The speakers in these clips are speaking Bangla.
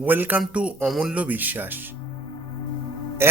ওয়েলকাম টু অমূল্য বিশ্বাস।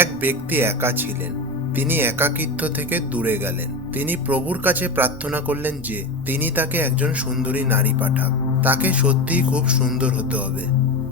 এক ব্যক্তি একা ছিলেন। তিনি একাকিত্ব থেকে দূরে গেলেন। তিনি প্রভুর কাছে প্রার্থনা করলেন যে তিনি তাকে একজন সুন্দরী নারী পাঠাক। তাকে সত্যিই খুব সুন্দর হতে হবে।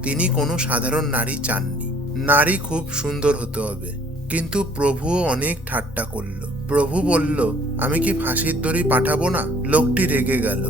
তিনি কোনো সাধারণ নারী চাননি। নারী খুব সুন্দর হতে হবে। কিন্তু প্রভুও অনেক ঠাট্টা করল। প্রভু বলল, আমি কি ফাঁসির দড়ি পাঠাবো না? লোকটি রেগে গেল।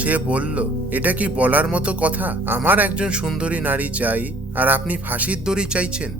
সে বলল, এটা কি বলার মতো কথা? আমার একজন সুন্দরী নারী চাই, আর আপনি ফাঁসির দড়ি চাইছেন?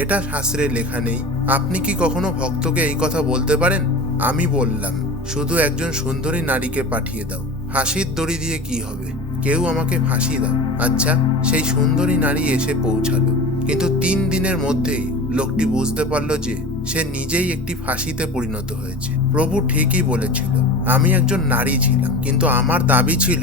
এটা শাস্ত্রে লেখা নেই। আপনি কি কখনো ভক্তকে এই কথা বলতে পারেন? আমি বললাম, শুধু একজন সুন্দরী নারীকে পাঠিয়ে দাও। ফাঁসির দড়ি দিয়ে কি হবে? কেউ আমাকে ফাঁসি দাও। আচ্ছা, সেই সুন্দরী নারী এসে পৌঁছালো। কিন্তু 3 দিনের মধ্যেই লোকটি বুঝতে পারল যে সে নিজেই একটি ফাঁসিতে পরিণত হয়েছে। প্রভু ঠিকই বলেছিল। আমি একজন নারী ছিলাম, কিন্তু আমার দাবি ছিল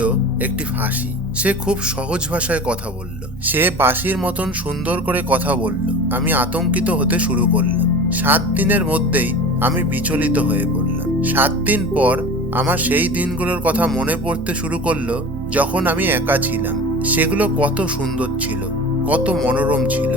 একটি ফাঁসি। সে খুব সহজ ভাষায় কথা বলল। সে বাঁশির মতন সুন্দর করে কথা বলল। আমি আতঙ্কিত হতে শুরু করলাম। 7 দিনের মধ্যেই আমি বিচলিত হয়ে পড়লাম। 7 দিন পর আমার সেই দিনগুলোর কথা মনে পড়তে শুরু করলো যখন আমি একা ছিলাম। সেগুলো কত সুন্দর ছিল, কত মনোরম ছিল।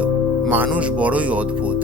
মানুষ বড়ই অদ্ভুত।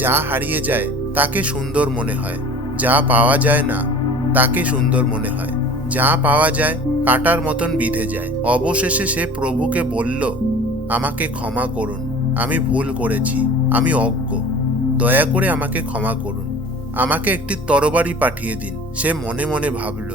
যা হারিয়ে যায় তাকে সুন্দর মনে হয়, যা পাওয়া যায় না তাকে সুন্দর মনে হয়, যা পাওয়া যায় কাঁটার মতন বিঁধে যায়। অবশেষে সে প্রভুকে বলল, আমাকে ক্ষমা করুন, আমি ভুল করেছি, আমি অজ্ঞ, দয়া করে আমাকে ক্ষমা করুন, আমাকে একটি তরবারি পাঠিয়ে দিন। সে মনে মনে ভাবল,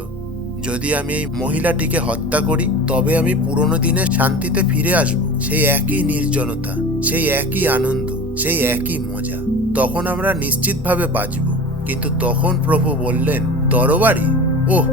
যদি আমি এই মহিলাটিকে হত্যা করি তবে আমি পুরনো দিনে শান্তিতে ফিরে আসব। সেই একই নির্জনতা, সেই একই আনন্দ, সেই একই মজা। তখন আমরা নিশ্চিতভাবে বাঁচব। কিন্তু তখন প্রভু বললেন, তরবারি? ওহ,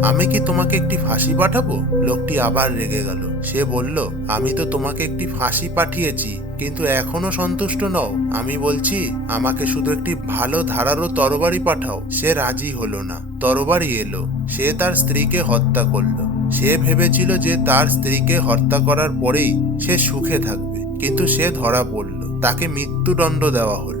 আমি কি তোমাকে একটি ফাঁসি পাঠাবো? লোকটি আবার রেগে গেল। সে বলল, আমি তো তোমাকে একটি ফাঁসি পাঠিয়েছি, কিন্তু এখনো সন্তুষ্ট নও। আমি বলছি, আমাকে শুধু একটি ভালো ধারালো তরবারি পাঠাও। সে রাজি হলো না। তরবারি এলো। সে তার স্ত্রীকে হত্যা করলো। সে ভেবেছিল যে তার স্ত্রীকে হত্যা করার পরেই সে সুখে থাকবে, কিন্তু সে ধরা পড়ল। তাকে মৃত্যুদণ্ড দেওয়া হলো।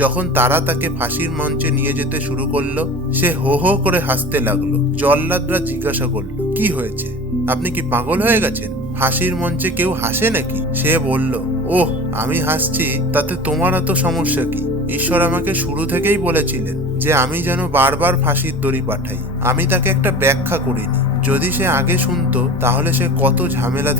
যখন তারা তাকে ফাঁসির মঞ্চে নিয়ে যেতে শুরু করলো, সে হো হো করে হাসতে লাগলো। জল্লাদরা জিজ্ঞাসা করলো, কি হয়েছে? আপনি কি পাগল হয়ে গেছেন? ফাঁসির মঞ্চে কেউ হাসে নাকি? সে বলল, ওহ, আমি হাসছি, তাতে তোমার এত সমস্যা কি? ঈশ্বর আমাকে শুরু থেকেই বলেছিলেন যে আমি যেন বারবার ফাঁসির দড়ি পাঠাই। আমি তাকে একটা ব্যাখ্যা করিনি। যদি সে আগে শুনতো তাহলে সে কত ঝামেলা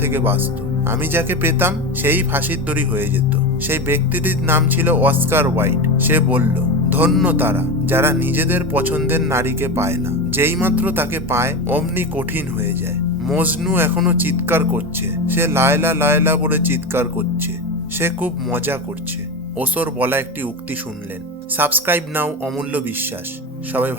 থেকে বাঁচত। আমি যাকে পেতাম সেই ফাঁসির দড়ি হয়ে যেত। সেই ব্যক্তিটির নাম ছিল অস্কার ওয়াইল্ড। সে বলল, ধন্য তারা যারা নিজেদের পছন্দের নারীকে পায় না। যেইমাত্র তাকে পায় অমনি কঠিন হয়ে যায়। মজনু এখনো চিৎকার করছে। সে লায়লা লায়লা বলে চিৎকার করছে। সে খুব মজা করছে। ওসর বলা একটি উক্তি শুনলেন, সাবস্ক্রাইব নাও অমূল্য বিশ্বাস। সবাই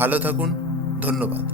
ভালো থাকুন। ধন্যবাদ।